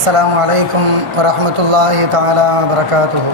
السلام عليكم ورحمة الله تعالى وبركاته.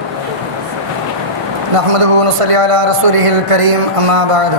نحمده ونصلي على رسوله الكريم. أما بعد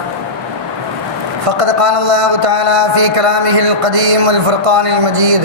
فقد قال الله تعالى في كلامه القديم والفرقان المجيد: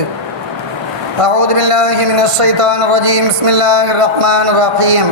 أعوذ بالله من الشيطان الرجيم. بسم الله الرحمن الرحيم.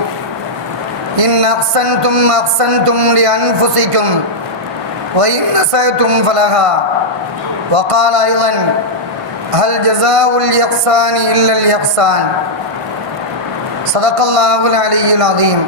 إن أحسنتم لأنفسكم وإن أسأتم فلها. وقال أيضا: هل جزاء الإحسان إلا الإحسان. صدق الله العلي العظيم.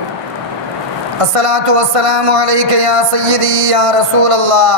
الصلاة والسلام عليك يا سيدي يا رسول الله.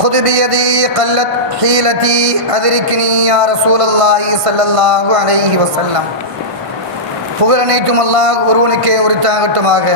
خذ بيدي قلت حيلتي أدركني يا رسول الله صلى الله عليه وسلم. புகழனைத்தும் அல்லாஹ் ஒருவனுக்கே உரித்தாகட்டுமாக.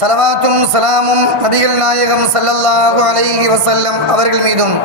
சலவாத்தும் சலாமும் நபிகள் நாயகம் ஸல்லல்லாஹு அலைஹி வஸல்லம் அவர்கள் மீதும்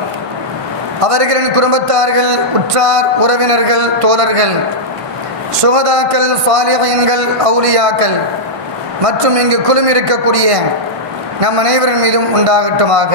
அவர்களின் குடும்பத்தார்கள், உற்றார் உறவினர்கள், தோழர்கள், சுஹதாக்கள், சாலிஹீன்கள், அவுலியாக்கள் மற்றும் இங்கு குழுமிருக்கக்கூடிய நம் அனைவரின் மீதும் உண்டாகட்டுமாக.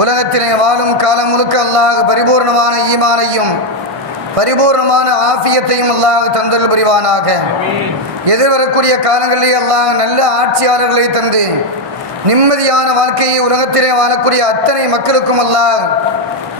உலகத்திலே வாழும் காலம் முழுக்க அல்லாஹ் பரிபூர்ணமான ஈமானையும் பரிபூர்ணமான ஆஃபியத்தையும் அல்லாஹ் தந்தல் புரிவானாக. எதிர்வரக்கூடிய காலங்களிலே அல்லாஹ் நல்ல ஆட்சியாளர்களை தந்து நிம்மதியான வாழ்க்கையை உலகத்திலே வாழக்கூடிய அத்தனை மக்களுக்கும் அல்லாஹ்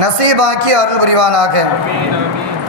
நசீபாக்கி அருள் புரிவானாக.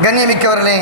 கண்ணியமிக்கவர்களே,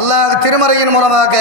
அல்லாஹ் திருமறையின் மூலமாக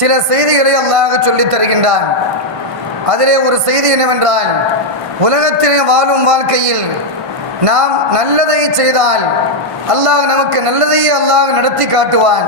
சில செய்திகளை அல்லாஹ் சொல்லித் தருகின்றான். அதிலே ஒரு செய்தி என்னவென்றால், உலகத்திலே வாழும் வாழ்க்கையில் நாம் நல்லதை செய்தால் அல்லாஹ் நமக்கு நல்லதையே அல்லாஹ் நடத்தி காட்டுவான்.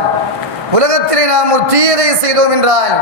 உலகத்திலே நாம் ஒரு தீயதை செய்தோம் என்றால்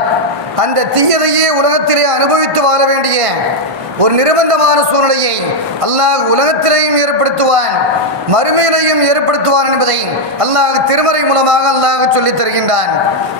அந்த தீயதையே உலகத்திலே அனுபவித்து வாழ வேண்டிய ஒரு நிர்பந்தமான சூழ்நிலையை அல்லாஹ் உலகத்திலேயும் ஏற்படுத்துவான், மறுமையிலையும் ஏற்படுத்துவான் என்பதை அல்லாஹ் திருமறை மூலமாக அல்லாஹ் சொல்லித் தருகின்றான்.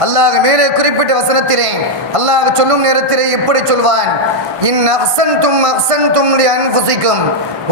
அல்லாஹ் மேலே குறிப்பிட்ட வசனத்திலே அல்லாஹ் சொல்லும் நேரத்திலே இப்படி சொல்வான்: இன் அஹ்சன்தும் லிஅன்ஃபுசிக்கும்.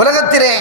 உலகத்திலே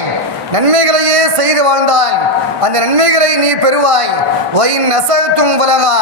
நன்மைகளையே செய்து வாழ்ந்தால் அந்த நன்மைகளை நீ பெறுவாய். வைன் அஸஅதும் ஃபலஹா.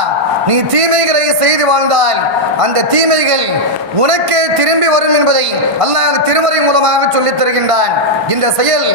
நீ தீமைகளை செய்து வாழ்ந்தால் அந்த தீமைகள் உனக்கே திரும்பி வரும் என்பதை அல்லாஹ் திருமறை மூலமாக சொல்லித் தருகின்றான். இந்த செயல்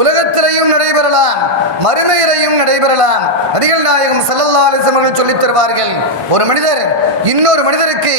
உலகத்திலேயும் நடைபெறலாம், மறுமையிலையும் நடைபெறலாம். நபிகள் நாயகம் ஸல்லல்லாஹு அலைஹி வஸல்லம் அவர்கள் சொல்லித் தருவார்கள், ஒரு மனிதர் இன்னொரு மனிதருக்கு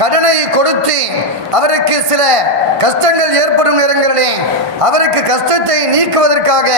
கடனை கொடுத்து அவருக்கு சில கஷ்டங்கள் ஏற்படும் நேரங்களிலே அவருக்கு கஷ்டத்தை நீக்குவதற்காக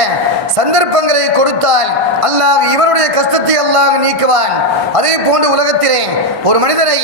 சந்தர்ப்பங்களை கொடுத்தால் அல்லாஹ் இவருடைய கஷ்டத்தை அல்லாஹ் நீக்குவான். அதே போன்று உலகத்திலே ஒரு மனிதரை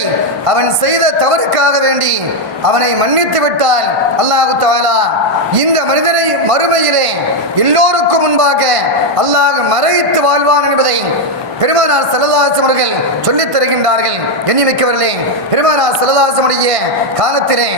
அவன் செய்த தவறுக்காக வேண்டி அவனை மன்னித்து விட்டால் அல்லாஹ் தஆலா இந்த மனிதனை மறுமையிலே எல்லோருக்கும் முன்பாக அல்லாஹ் மறைத்து வாழ்வான் என்பதை பெருமானார் ஸல்லல்லாஹு அலைஹி வஸல்லம் அவர்கள் சொல்லித் தருகின்றார்கள். கண்ணியமிக்கவர்களே, பெருமானார் ஸல்லல்லாஹு அலைஹி வஸல்லம் காலத்திலே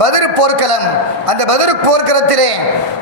பத்ர் போர்க்களம், அந்த பத்ர் போர்க்களத்திலே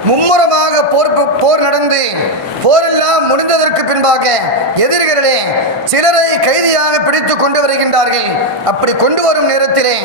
மும்முரமாக போர் நடந்து போரெல்லாம் முடிந்ததற்கு பின்பாக எதிரிகளே சிலரை கைதியாக பிடித்து கொண்டு வருகின்றார்கள். அப்படி கொண்டு வரும் நேரத்திலே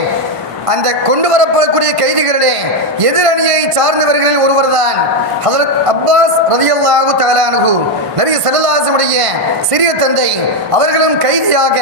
அந்த கொண்டு வரப்படக்கூடிய கைதிகளிலே எதிரணியை சார்ந்தவர்களில் ஒருவர் தான் ஹஜ்ரத் அப்பாஸ் ரலியல்லாஹு தஆலா அன்ஹு, நபி ஸல்லல்லாஹு அலைஹி வஸல்லம் சிறிய தந்தை. அவர்களும் கைதியாக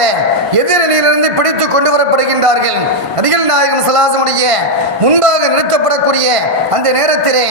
எதிரணியிலிருந்து பிடித்து கொண்டு வரப்படுகின்றார்கள். நபிகள் நாயகம் ஸல்லல்லாஹு அலைஹி வஸல்லம் முன்பாக நிறுத்தப்படக்கூடிய அந்த நேரத்திலே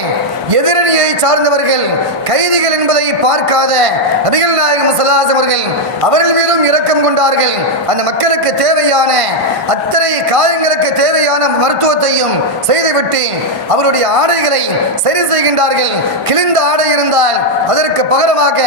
எதிரணியை சார்ந்தவர்கள் கைதிகள் என்பதை பார்க்காத நபிகள் நாயகம் ஸல்லல்லாஹு அலைஹி வஸல்லம் அவர்கள் மீதும் இரக்கம் கொண்டார்கள். அந்த மக்களுக்கு தேவையான அத்தனை காயங்களுக்கு தேவையான மருத்துவத்தையும் செய்துவிட்டு அவருடைய ஆடைகளை சரி செய்கின்றார்கள். கிழிந்த ஆடை இருந்தால் அதற்கு பகரமாக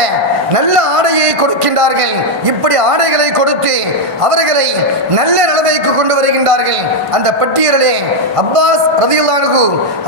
நல்ல ஆடையை கொடுக்கின்றார்கள். இப்படி ஆடைகளை கொடுத்து அவர்களை நல்ல நிலைமைக்கு கொண்டு வருகின்றார்கள். அந்த பட்டியலிலே அப்பாஸ் ரலியல்லாஹு அன்ஹு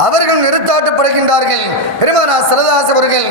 அவர்கள் நிறுத்தாட்டப்படுகின்றார்கள். பெருமானார் ஸல்லல்லாஹு அலைஹி அவர்கள்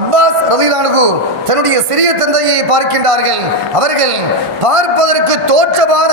அப்பாஸ் ரலியல்லாஹு அன்ஹு தன்னுடைய சிறிய தந்தையை பார்க்கின்றார்கள். அவர்கள் பார்ப்பதற்கு தோற்றமான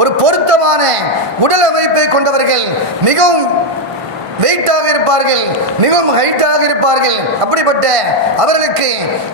ஒரு பொருத்தமான உடல் அமைப்பை கொண்டவர்கள், மிகவும் வெயிட்டாக இருப்பார்கள், மிகவும் ஹைட்டாக இருப்பார்கள். அப்படிப்பட்ட அவர்களுக்கு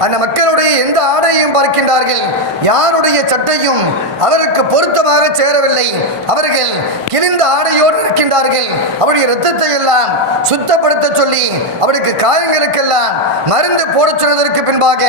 அந்த மக்களுடைய எந்த ஆடையையும் பார்க்கின்றார்கள், யாருடைய சட்டையும் அவருக்கு பொருத்தமாக சேரவில்லை. அவர்கள் கிழிந்த ஆடையோடு இருக்கின்றார்கள். அவருடைய இரத்தத்தை எல்லாம் சுத்தப்படுத்த சொல்லி அவருக்கு காயங்களுக்கெல்லாம் மருந்து போட சொன்னதற்கு பின்பாக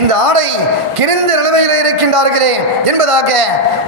இந்த ஆடை கிழிந்த நிலைமையில் இருக்கின்றார்களே என்பதாக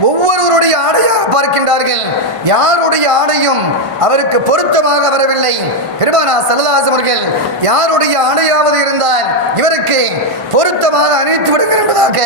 ஒவ்வொருவருடைய ஆடையாக பார்க்கின்றார்கள். யாருடைய ஆடையும் அவருக்கு பொருத்தமாக வரவில்லை. பெருமானார் ஸல்லல்லாஹு அலைஹி வஸல்லம் அவர்கள் யாருடைய ஆடையாவது இருந்தால் இவருக்கு பொருத்தமாக அணிவித்து விடுங்கள் என்பதாக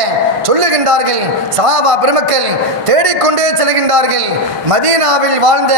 சொல்லுகின்றார்கள். சஹாபா பெருமக்கள் தேடிக்கொண்டே செல்கின்றார்கள். மதீனாவில் வாழ்ந்த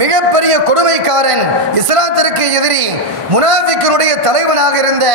மிகப்பெரிய கொடுமைக்காரன், இஸ்லாத்திற்கு எதிரி, முனாஃபிக்கினுடைய தலைவனாக இருந்த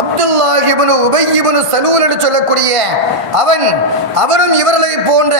அப்துல்லாஹ் இப்னு உபய் இப்னு சலூல் என்று சொல்லக்கூடிய அவனும் இவர்களை போன்ற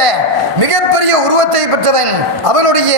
மிகப்பெரிய உருவத்தை பெற்றவன். அவனுடைய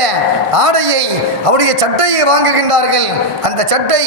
ஆடையை, அவருடைய சட்டையை வாங்குகின்றார்கள். அந்த சட்டை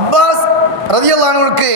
அப்பாஸ் ரலியல்லாஹு அன்ஹுவுக்கு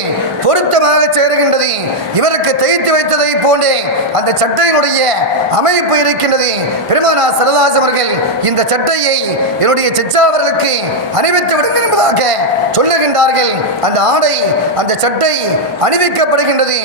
பொருத்தமாக சேருகின்றது. இவருக்கு தைத்து வைத்ததை போன்றே அந்த சட்டையினுடைய அமைப்பு இருக்கின்றது. பெருமானார் ஸல்லல்லாஹு அலைஹி வஸல்லம் அவர்கள் இந்த சட்டையை என்னுடைய சிச்சாவர்களுக்கு அணிவித்து விடுங்கள் என்பதாக சொல்லுகின்றார்கள். அந்த ஆடை, அந்த சட்டை அணிவிக்கப்படுகின்றது.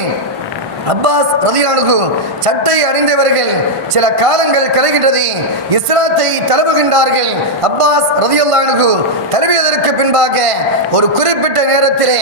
அப்பாஸ் ரலியல்லாஹு அன்ஹு சட்டை அணிந்தவர்கள் சில காலங்கள் கழிகின்றது. இஸ்லாத்தை தழுவுகின்றார்கள். அப்பாஸ் ரலியல்லாஹு அன்ஹு தழுவியதற்கு பின்பாக ஒரு குறிப்பிட்ட நேரத்திலே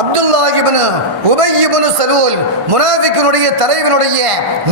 அப்துல்லாஹ் இப்னு உபய் இப்னு சலூல் முனாஃபிக்கினுடைய தலைவனுடைய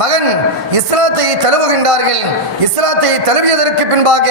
மகன் இஸ்லாத்தை தழுவுகின்றார்கள். இஸ்லாத்தை தழுவியதற்கு பின்பாக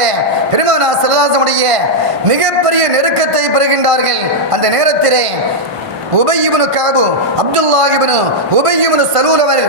பெருமானார் ஸல்லல்லாஹு அலைஹி வஸல்லம் மிகப்பெரிய நெருக்கத்தை பெறுகின்றார்கள். அந்த நேரத்திலே உபய் இப்னு கஅப், அப்துல்லாஹ் இப்னு உபய் இப்னு சலூல் அவர்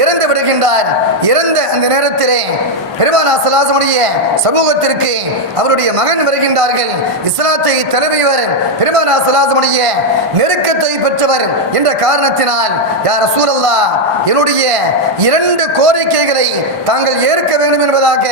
இறந்து விடுகின்றார். இறந்த அந்த நேரத்திலே பெருமானார் ஸல்லல்லாஹு அலைஹி வஸல்லம் சமூகத்திற்கு அவருடைய மகன் வருகின்றார்கள். இஸ்லாத்தை தழுவியவர், பெருமானார் ஸல்லல்லாஹு அலைஹி வஸல்லம் நெருக்கத்தை பெற்றவர் என்ற காரணத்தினால், யா ரசூலல்லாஹ், என்னுடைய 2 கோரிக்கைகளை தாங்கள் ஏற்க வேண்டும் என்பதாக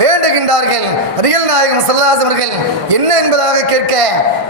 வேண்டுகின்றார்கள். நபிகள் நாயகம் ஸல்லல்லாஹு அலைஹி வஸல்லம் அவர்கள் என்ன என்பதாக கேட்க,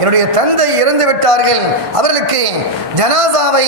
என்னுடைய தந்தை இறந்து விட்டார்கள், அவர்களுக்கு ஜனாசாவை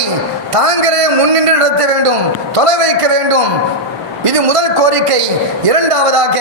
தாங்களே முன்னின்று நடத்த வேண்டும், தொலை வைக்க வேண்டும். இது முதல் கோரிக்கை. இரண்டாவதாக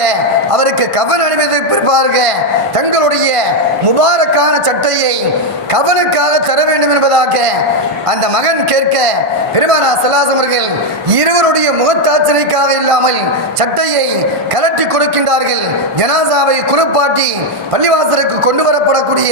அவருக்கு கஃன் அணிவிப்பார்கள். தங்களுடைய முபாரக்கான சட்டையை கஃனுக்காக தர வேண்டும் என்பதாக அந்த மகன் கேட்க, பெருமானார் ஸல்லல்லாஹு அலைஹி வஸல்லம் அவர்கள் இருவருடைய முகத்தாட்சணைக்காக இல்லாமல் சட்டையை கலட்டி கொடுக்கின்றார்கள். ஜனாசாவை குளிப்பாட்டி பள்ளிவாசலுக்கு கொண்டு வரப்படக்கூடிய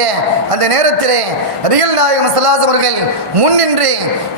அந்த நேரத்திலே நபிகள் நாயகம் ஸல்லல்லாஹு அலைஹி வஸல்லம் அவர்கள் முன்னின்று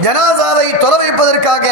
ஜனாசாவை தொலை வைப்பதற்காக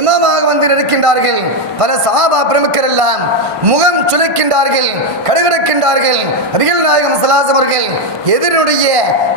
இமாமாக வந்து நிற்கின்றார்கள். பல சஹாபா பிரமுகர் எல்லாம் முகம் சுளிக்கின்றார்கள், கடுகடுக்கின்றார்கள். நபிகள் நாயகம் ஸல்லல்லாஹு அலைஹி வஸல்லம் அவர்கள் எதிரினுடைய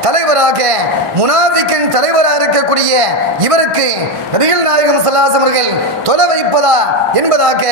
தலைவராக, முனாஃபிக்கின் தலைவராக இருக்கக்கூடிய இவருக்கு நபிகள் நாயகம் ஸல்லல்லாஹு அலைஹி வஸல்லம் அவர்கள் தொலை வைப்பதா என்பதாக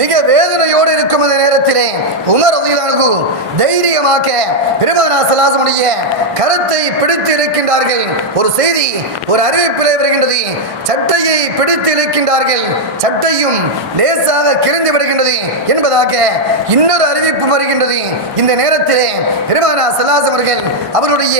மிக வேதனையோடு இருக்கும் அந்த நேரத்திலே உமர் ரலியல்லாஹு அன்ஹு தைரியமாக பெருமானார் ஸல்லல்லாஹு அலைஹி வஸல்லம் உடைய கரத்தை பிடித்து இழுக்கின்றார்கள். ஒரு செய்தி, ஒரு அறிவிப்பிலே வருகின்றது, சட்டையை பிடித்து இழுக்கின்றார்கள், சட்டையும் லேசாக கிழிந்து விடுகின்றது என்பதாக இன்னொரு அறிவிப்பு வருகின்றது. இந்த நேரத்திலே பெருமானார் ஸல்லல்லாஹு அலைஹி வஸல்லம் அவர்கள் அவருடைய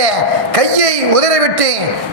கையை உதறிவிட்டு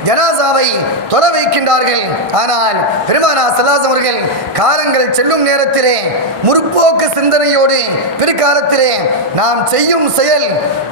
ஜனாசாவை தொலை வைக்கின்றார்கள். ஆனால் பெருமானார் ஸல்லல்லாஹு அலைஹி வஸல்லம் அவர்கள் காலங்கள் செல்லும் நேரத்திலே முற்போக்கு சிந்தனையோடு பிற்காலத்திலே நாம் செய்யும் செயல்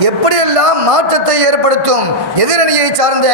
எப்படியெல்லாம் மாற்றத்தை ஏற்படுத்தும், எதிரணியை சார்ந்த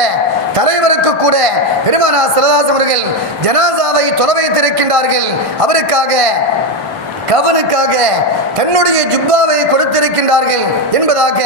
தலைவருக்கு கூட பெருமானார் ஸல்லல்லாஹு அலைஹி வஸல்லம் அவர்கள் ஜனாசாவை தொலை வைத்திருக்கின்றார்கள். அவருக்காக கவனுக்காக தன்னுடைய ஜுப்பாவை கொடுத்திருக்கின்றார்கள் என்பதாக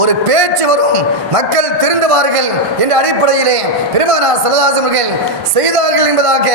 ஒரு பேச்சு வரும், மக்கள் திருந்துவார்கள் என்ற அடிப்படையிலே பெருமானார் ஸல்லல்லாஹு அலைஹி வஸல்லம் அவர்கள் செய்தார்கள் என்பதாக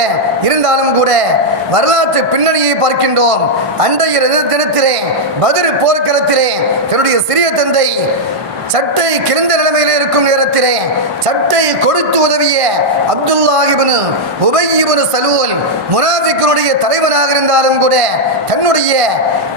இருந்தாலும் கூட வரலாற்று பின்னணியை பார்க்கின்றோம். அன்றைய தினத்திலே பத்ர் போர்க்களத்திலே தன்னுடைய சிறிய தந்தை சட்டை கிழிந்த நிலைமையிலே இருக்கும் நேரத்திலே சட்டை கொடுத்து உதவிய அப்துல்லாஹ் இப்னு உபய் இப்னு சலூல் முனாஃபிக்கினுடைய தலைவனாக இருந்தாலும் கூட தன்னுடைய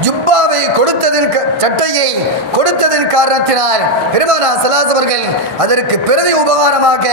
ஜுப்பாவை கொடுத்ததின், சட்டையை கொடுத்ததின் காரணத்தினால் பெருமானார் ஸல்லல்லாஹு அலைஹி வஸல்லம் அவர்கள் அதற்கு பிரதி உபகாரமாக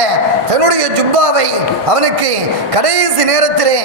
தன்னுடைய ஜுப்பாவை அவனுக்கு கடைசி நேரத்திலே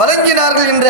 வழங்கினார்கள் என்ற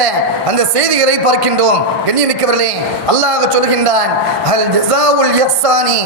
அந்த செய்திகளை பார்க்கின்றோம். கண்ணியமிக்கவர்களே, அல்லாஹ் சொல்கின்றான், அல் ஜஸாவுல் இஹ்சானி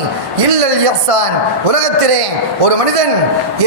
இல்லல் இஹ்சான். உலகத்திலே ஒரு மனிதன்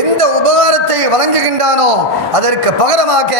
எந்த உபகாரத்தை வழங்குகின்றானோ அதற்கு பகரமாக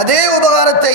அதே உபகாரத்தை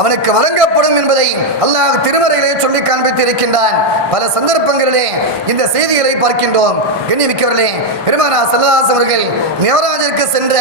அவனுக்கு வழங்கப்படும் என்பதை அல்லாஹ் திருமறையிலே சொல்லி காண்பித்திருக்கின்றான். பல சந்தர்ப்பங்களிலே இந்த செய்திகளை பார்க்கின்றோம். கண்ணியமிக்கவர்களே, பெருமானார் ஸல்லல்லாஹு அலைஹி வஸல்லம் அவர்கள் மிஅராஜிற்கு சென்ற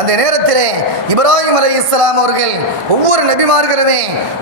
அந்த நேரத்திலே இப்ராஹிம் அலைஹிஸ்ஸலாம் அவர்கள் ஒவ்வொரு நபிமார்களுமே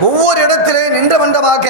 ஒவ்வொரு இடத்திலே நின்ற வண்ணமாக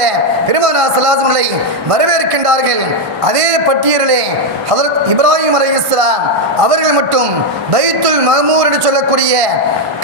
பெருமானார் ஸல்லல்லாஹு அலைஹி வஸல்லம் வரவேற்கின்றார்கள். அதே பட்டியலிலே ஹஜ்ரத் இப்ராஹிம் அலைஹிஸ்ஸலாம் அவர்கள் மட்டும் பைத்துல் மஅமூர் என்று சொல்லக்கூடிய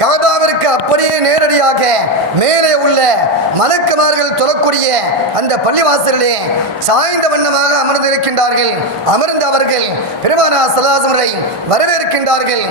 கஅபாவிற்கு அப்படியே நேரடியாக மேலே உள்ள மலக்குமார்கள் தொழக்கூடிய அந்த பள்ளிவாசலிலே சாய்ந்த வண்ணமாக அமர்ந்திருக்கின்றார்கள். அமர்ந்து அவர்கள் பெருமானார் ஸல்லல்லாஹு அலைஹி வஸல்லம் வரவேற்கின்றார்கள்.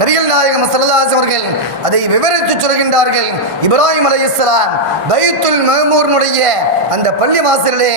நபிகள் நாயகம் ஸல்லல்லாஹு அலைஹி அவர்கள் அதை விவரித்து சொல்கின்றார்கள். இப்ராஹிம் அலைஹிஸ்ஸலாம் பைத்துல் மஅமூருடைய அந்த பள்ளி வாசலிலே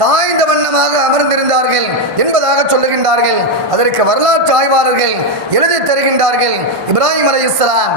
சாய்ந்த வண்ணமாக அமர்ந்திருந்தார்கள் என்பதாக சொல்லுகின்றார்கள். அதற்கு வரலாற்று ஆய்வாளர்கள் எழுதி தருகின்றார்கள். இப்ராஹிம் அலைஹிஸ்ஸலாம்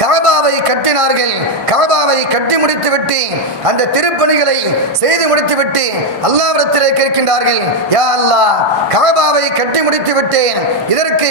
கஅபாவை கட்டினார்கள். கஅபாவை கட்டி முடித்துவிட்டு அந்த திருப்பணிகளை செய்து முடித்துவிட்டு அல்லாஹ்விடத்திலே கேட்கின்றார்கள், யா அல்லாஹ், கஅபாவை கட்டி முடித்து விட்டேன், இதற்கு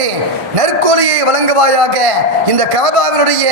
நற்கூலியை வழங்குவாயாக, இந்த கஅபாவினுடைய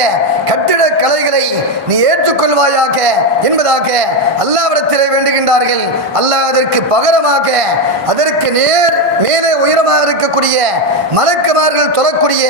கட்டிட கலைகளை நீ ஏற்றுக்கொள்வாயாக என்பதாக அல்லாஹ்விடத்திலே வேண்டுகின்றார்கள். அல்லாஹ் அதற்கு பகரமாக அதற்கு நேர் மேலே உயரமாக இருக்கக்கூடிய மலக்குமார்கள் தொழக்கூடிய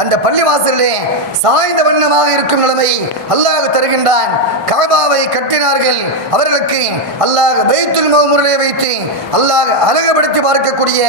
அந்த பள்ளிவாசலிலே சாய்ந்த வண்ணமாக இருக்கும் நிலைமை அல்லாஹ் தருகின்றான். கஅபாவை கட்டினார்கள். அவர்களுக்கு அல்லாஹ் பைத்துல் மஅமூரிலே வைத்து அல்லாஹ் அழகுபடுத்தி பார்க்கக்கூடிய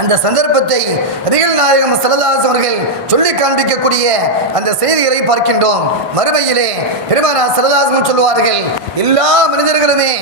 அந்த சந்தர்ப்பத்தை நபிகள் நாயகம் ஸல்லல்லாஹு அலைஹி அவர்கள் சொல்லி காண்பிக்கக்கூடிய அந்த செய்திகளை பார்க்கின்றோம். மறுமையிலே பெருமானார் ஸல்லல்லாஹு அலைஹி சொல்லுவார்கள், எல்லா மனிதர்களுமே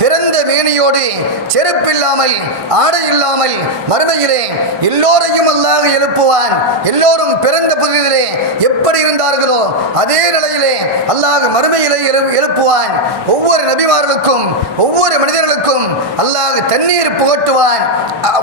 பிறந்த மேனியோடு செருப்பில்லாமல் ஆடை இல்லாமல் மறுமையிலே எல்லோரையும் அல்லாஹ் எழுப்புவான். எல்லோரும் பிறந்த புதிதிலே எப்படி இருந்தார்களோ அதே நிலையிலே அல்லாஹ் மறுமையிலே எழுப்புவான். ஒவ்வொரு நபிமார்களுக்கும் ஒவ்வொரு மனிதர்களுக்கும் அல்லாஹ் தண்ணீர் புகட்டுவான்.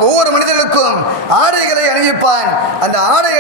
ஒவ்வொரு மனிதர்களுக்கும் ஆடைகளை அணிவிப்பான். அந்த ஆடை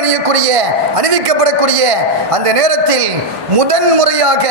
அணிவிக்கப்படக்கூடிய அந்த நேரத்தில் முதல் முறையாக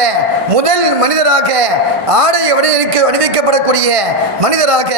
முதல் மனிதராக ஆடை அணிவிக்கப்படக்கூடிய மனிதராக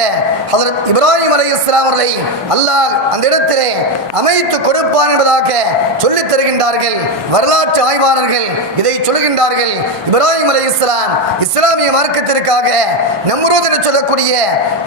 ஹஜ்ரத் இப்ராஹிம் அலைஹிஸ்ஸலாம் அவர்களை அல்லாஹ் அந்த இடத்திலே அமைத்து கொடுப்பான் என்பதாக சொல்லித் தருகின்றார்கள். வரலாற்று ஆய்வாளர்கள் இதை சொல்கின்றார்கள். இப்ராஹிம் அலைஹிஸ்ஸலாம் இஸ்லாமிய மார்க்கத்திற்காக நம்ரூத் என்று சொல்லக்கூடிய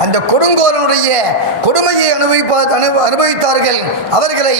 அந்த கொடுங்கோலனுடைய கொடுமையை அனுபவித்தார்கள். அவர்களை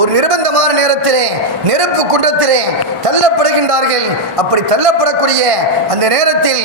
ஒரு நிர்பந்தமான நேரத்திலே நெருப்பு குண்டத்திலே தள்ளப்படுகின்றார்கள். அப்படி தள்ளப்படக்கூடிய அந்த நேரத்தில்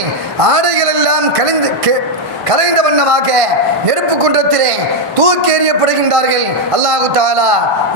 ஆடைகள் எல்லாம் கலைந்த வண்ணமாக நெருப்பு குன்றத்திலே தூக்கி எறியப்படுகின்றார்கள். அல்லாஹு தஆலா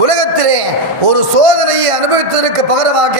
உலகத்திலே ஒரு சோதனையை அனுபவித்ததற்கு பகரமாக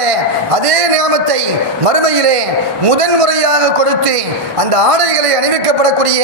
அதே நியமத்தை மறுமையிலே முதன் முறையாக கொடுத்து அந்த ஆடைகளை அணிவிக்கப்படக்கூடிய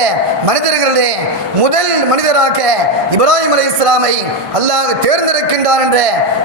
மனிதர்களிலே முதல் மனிதராக இப்ராஹிம் அலைஹிஸ்ஸலாமை அல்லாஹ் தேர்ந்தெடுக்கின்றார் என்ற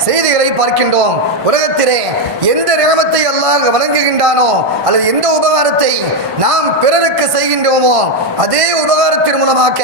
செய்திகளை பார்க்கின்றோம். உலகத்திலே எந்த நியமத்தை அல்லாஹ் வழங்குகின்றானோ அல்லது எந்த உபகாரத்தை நாம் பிறருக்கு செய்கின்றோமோ அதே உபகாரத்தின் மூலமாக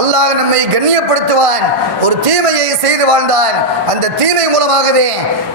அல்லாஹ் நம்மை கண்ணியப்படுத்துவான். ஒரு தீமையை செய்து வாழ்ந்தால் அந்த தீமை மூலமாகவே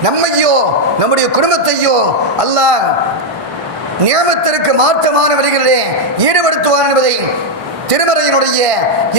நம்மையோ நம்முடைய குடும்பத்தையோ அல்லாஹ் நியமத்திற்கு மாற்றமான வழிகளிலே ஈடுபடுத்துவான் என்பதை திருமறையினுடைய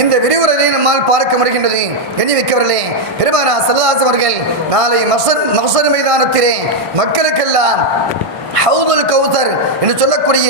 இந்த விரிவுரையை நம்மால் பார்க்க முடிகின்றது. கண்ணியமிக்கவர்களே, பெருமானார் ஸல்லல்லாஹு அலைஹி அவர்கள் நாளை மஹ்ஷர் மைதானத்திலே மக்களுக்கெல்லாம் ஹவுதுல் கௌசர் என்று சொல்லக்கூடிய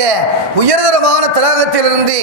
உயர்தரமான தடாகத்திலிருந்து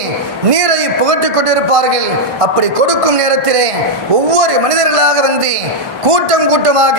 நீரை புகட்டிக் கொண்டிருப்பார்கள். அப்படி கொடுக்கும் நேரத்திலே ஒவ்வொரு மனிதர்களாக வந்து கூட்டம் கூட்டமாக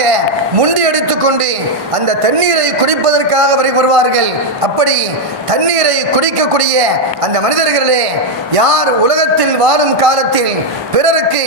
முண்டி அடித்துக்கொண்டு அந்த தண்ணீரை குடிப்பதற்காக வருவார்கள். அப்படி தண்ணீரை குடிக்கக்கூடிய அந்த மனிதர்களே யார் உலகத்தில் வாழும் காலத்தில் பிறருக்கு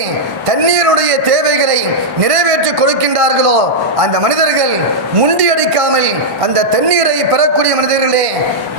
தண்ணீருடைய தேவைகளை நிறைவேற்றி கொடுக்கின்றார்களோ அந்த மனிதர்கள் முண்டி அடிக்காமல் அந்த தண்ணீரை பெறக்கூடிய மனிதர்களே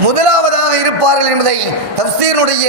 முதலாவதாக இருப்பார்கள் என்பதை தஃப்சீருடைய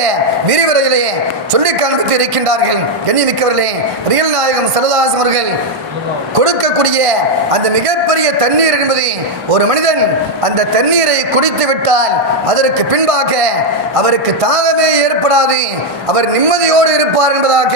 விரிவுரையிலே சொல்லி காண்பித்து இருக்கின்றார்கள். கண்ணியமிக்கவர்களே, நபிகள் நாயகம் ஸல்லல்லாஹு அலைஹி அவர்கள் கொடுக்கக்கூடிய அந்த மிகப்பெரிய தண்ணீர் என்பது ஒரு மனிதன் அந்த தண்ணீரை குடித்து விட்டால் அதற்கு பின்பாக அவருக்கு தாகமே ஏற்படாது, அவர் நிம்மதியோடு இருப்பார் என்பதாக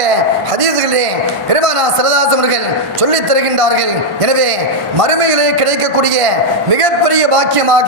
ஹதீஸ்களிலே பெருமானார் ஸல்லல்லாஹு அலைஹி அவர்கள் சொல்லித் தருகின்றார்கள். எனவே மறுமையிலே கிடைக்கக்கூடிய மிகப்பெரிய பாக்கியமாக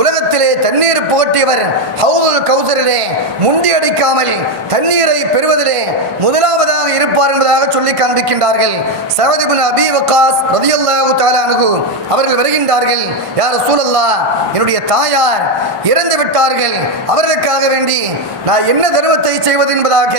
உலகத்திலே தண்ணீர் புகட்டியவர் ஹவுதுல் கௌசரிலே முண்டி அடிக்காமல் தண்ணீரை பெறுவதிலே முதலாவதாக இருப்பார் என்பதாக சொல்லி காண்பிக்கின்றார்கள். சஅத் இப்னு அபீ வக்காஸ் ரலியல்லாஹு தஆலா அன்ஹு அவர்கள் வருகின்றார்கள். யா ரசூலல்லாஹ், என்னுடைய தாயார் இறந்து விட்டார்கள், அவர்களுக்காக வேண்டி நான் என்ன தர்மத்தை செய்வது என்பதாக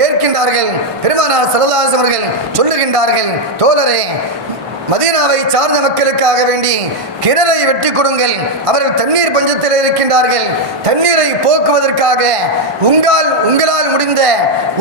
கேட்கின்றார்கள். பெருமானார் ஸல்லல்லாஹு அலைஹி அவர்கள் சொல்லுகின்றார்கள், தோழரே, மதீனாவை சார்ந்த மக்களுக்காக வேண்டி கிணறை வெட்டி கொடுங்கள், அவர்கள் தண்ணீர் பஞ்சத்தில் இருக்கின்றார்கள், தண்ணீரை போக்குவதற்காக உங்களால் முடிந்த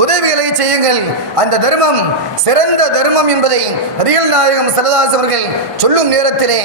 உதவிகளை செய்யுங்கள், அந்த தர்மம் சிறந்த தர்மம் என்பதை நபிகள் நாயகம் ஸல்லல்லாஹு அலைஹி அவர்கள் சொல்லும் நேரத்திலே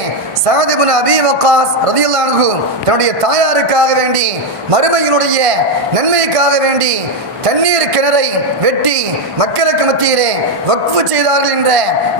சஅத் இப்னு அபீ வக்காஸ் ரலியல்லாஹு அன்ஹு தன்னுடைய தாயாருக்காக வேண்டி மறுமையினுடைய நன்மைக்காக வேண்டி தண்ணீர் கிணறை வெட்டி மக்களுக்கு மத்தியிலே வக்ஃபு செய்தார்கள் என்ற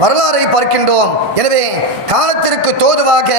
வரலாறை பார்க்கின்றோம். எனவே காலத்திற்கு தோதுவாக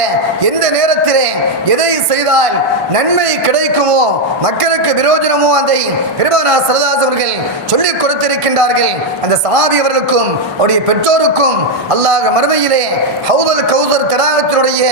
எந்த நேரத்திலே எதை செய்தால் நன்மை கிடைக்குமோ, மக்களுக்கு விரோஜனமோ, அதை பெருமானார் ஸல்லல்லாஹு அலைஹி அவர்கள் சொல்லிக் கொடுத்திருக்கின்றார்கள். அந்த சஹாபி அவர்களுக்கும் அவருடைய பெற்றோருக்கும் அல்லாஹ் மறுமையிலே ஹவுதுல் கௌசர் தடாகத்தினுடைய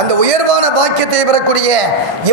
அந்த உயர்வான பாக்கியத்தை பெறக்கூடிய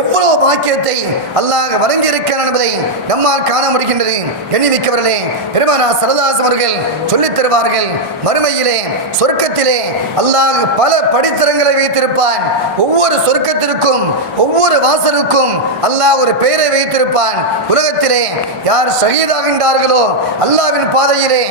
எவ்வளவு பாக்கியத்தை அல்லாஹ் வழங்கியிருக்கிறான் என்பதை நம்மால் காண முடிகின்றது. கண்ணியமிக்கவர்களே, பெருமானார் ஸல்லல்லாஹு அலைஹி அவர்கள் சொல்லித் தருவார்கள், மறுமையிலே சொர்க்கத்திலே அல்லாஹ் பல படித்தரங்களை வைத்திருப்பான். ஒவ்வொரு சொர்க்கத்திற்கும் ஒவ்வொரு வாசலுக்கும் அல்லாஹ் ஒரு பெயரை வைத்திருப்பான். உலகத்திலே யார் ஷஹீதாகின்றார்களோ, அல்லாஹ்வின் பாதையிலே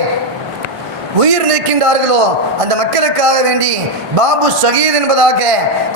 உயிர் நீக்கின்றார்களோ, அந்த மக்களுக்காக வேண்டி பாபு ஷஹீத் என்பதாக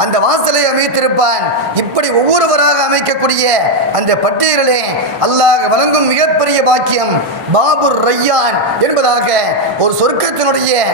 அந்த வாசலை அமைத்திருப்பான். இப்படி ஒவ்வொருவராக அமைக்கக்கூடிய அந்த பட்டியலிலே அல்லாஹ் வழங்கும் மிகப்பெரிய பாக்கியம் பாபு ரையான் என்பதாக ஒரு சொர்க்கத்தினுடைய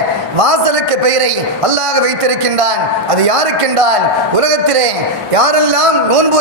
வாசலுக்கு பெயரை அல்லாஹ் வைத்திருக்கின்றான். அது யாருக்கென்றால், உலகத்திலே யாரெல்லாம் நோன்பு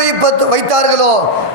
வைத்தார்களோ,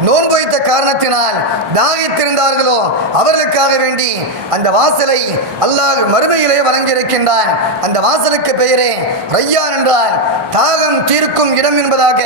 நோன்பு வைத்த காரணத்தினால் தாகித்திருந்தார்களோ அவர்களுக்காக வேண்டி அந்த வாசலை அல்லாஹ் மறுமையிலே வழங்கியிருக்கின்றான். அந்த வாசலுக்கு பெயரே ரையான் என்றால் தாகம் தீர்க்கும் இடம் என்பதாக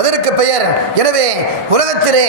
அதற்கு பெயர். எனவே உலகத்திலே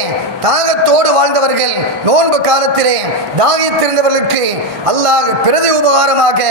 தாகத்தோடு வாழ்ந்தவர்கள் நோன்பு காலத்திலே தாகித்திருந்தவர்களுக்கு அல்லாஹ் பிரதி உபகாரமாக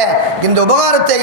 இந்த உபகாரத்தை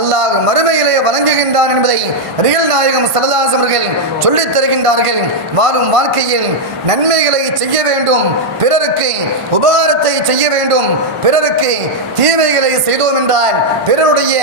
அல்லாஹ் மறுமையிலே வழங்குகின்றான் என்பதை நபிகள் நாயகம் ஸல்லல்லாஹு அலைஹி அவர்கள் சொல்லித் தருகின்றார்கள். வாழும் வாழ்க்கையில் நன்மைகளை செய்ய வேண்டும், பிறருக்கு உபகாரத்தை செய்ய வேண்டும். பிறருக்கு தீமைகளை செய்தோம் என்றால், பிறருடைய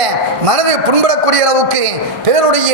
மனதை புண்படக்கூடிய அளவுக்கு, பிறருடைய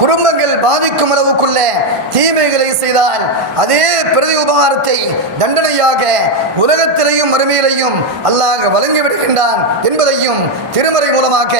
குடும்பங்கள் பாதிக்கும் அளவுக்குள்ள தீமைகளை செய்தால் அதே பிரதி உபகாரத்தை தண்டனையாக உலகத்திலேயும் மறுமையிலையும் அல்லாஹ் வழங்கிவிடுகின்றான் என்பதையும் திருமறை மூலமாக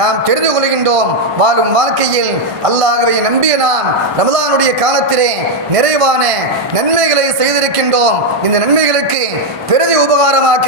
நாம் தெரிந்து கொள்கின்றோம். வாழும் வாழ்க்கையில் அல்லாஹ்வை நம்பிய நாம் ரமலானுடைய காலத்திலே நிறைவான நன்மைகளை செய்திருக்கின்றோம். இந்த நன்மைகளுக்கு பிரதி உபகாரமாக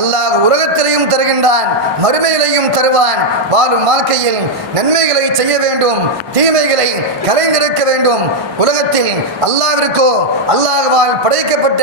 அல்லாஹ் உலகத்திலேயும் தருகின்றான், மறுமையிலையும் தருவான். வாழும் வாழ்க்கையில் நன்மைகளை செய்ய வேண்டும், தீமைகளை கலைந்திருக்க வேண்டும். உலகத்தில் அல்லாஹ்விற்கோ அல்லாஹ்வால் படைக்கப்பட்ட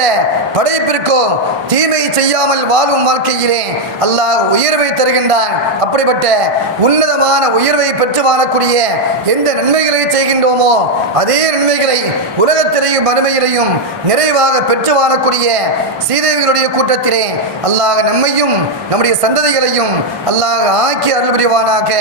படைப்பிற்கோ தீமை செய்யாமல் வாழும் வாழ்க்கையிலே அல்லாஹ் உயர்வை தருகின்றான். அப்படிப்பட்ட உன்னதமான உயர்வை பெற்று வாழக்கூடிய எந்த நன்மைகளை செய்கின்றோமோ அதே நன்மைகளை உலகத்திலேயும் மறுமையிலையும் நிறைவாக பெற்று வாழக்கூடிய சீதேவிகளுடைய கூட்டத்திலே அல்லாஹ் நம்மையும் நம்முடைய சந்ததிகளையும் அல்லாஹ் ஆக்கி அருள் புரிவானாக.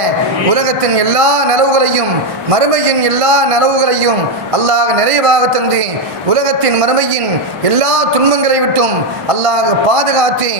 உலகத்தின் எல்லா நலவுகளையும் மறுமையின் எல்லா நலவுகளையும் அல்லாஹ் நிறைவாக தந்து உலகத்தின் மறுமையின் எல்லா துன்பங்களை விட்டும் அல்லாஹ் பாதுகாத்து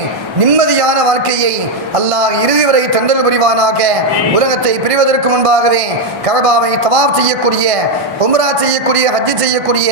நிம்மதியான வாழ்க்கையை அல்லாஹ் இறுதி வரை தந்தல் புரிவானாக. உலகத்தை பிரிவதற்கு முன்பாகவே கஅபாவை தவாப் செய்யக்கூடிய, உம்ரா செய்யக்கூடிய, ஹஜ் செய்யக்கூடிய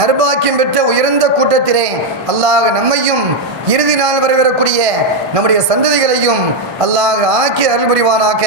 நர்பாக்கியம் பெற்ற உயர்ந்த கூட்டத்திலே அல்லாஹ் நம்மையும் இறுதி நாள் வரக்கூடிய நம்முடைய சந்ததிகளையும் அல்லாஹ் ஆக்கி அருள் புரிவானாக.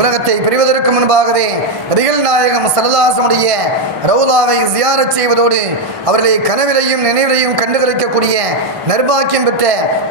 உலகத்தை பிரிவதற்கு முன்பாகவே நபிகள் நாயகம் ஸல்லல்லாஹு அலைஹி வஸல்லம் ரவுலாவை ஜியாரத் செய்வதோடு அவர்களை கனவிலையும் நினைவிலையும் கண்டுகளிக்கக்கூடிய நர்பாக்கியம் பெற்ற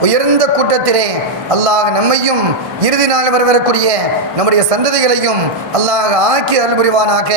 உயர்ந்த கூட்டத்திலே அல்லாஹ் நம்மையும் இறுதி நாள் வரக்கூடிய நம்முடைய சந்ததிகளையும் அல்லாஹ் ஆக்கி அருள் புரிவானாக.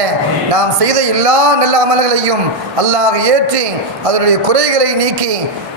நாம் செய்த எல்லா நல்ல அமல்களையும் அல்லாஹ் ஏற்றி அதனுடைய குறைகளை நீக்கி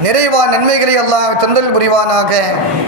நிறைவான நன்மைகளை அல்லாஹ் தந்தல் புரிவானாக.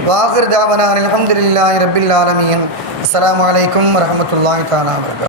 வாஹிர் தாவனா அல்ஹம்துலில்லாஹி ரப்பில் ஆலமீன். அஸ்ஸலாமு அலைக்கும் வரஹ்மத்துல்லாஹி தஆலா வபரகாத்துஹு.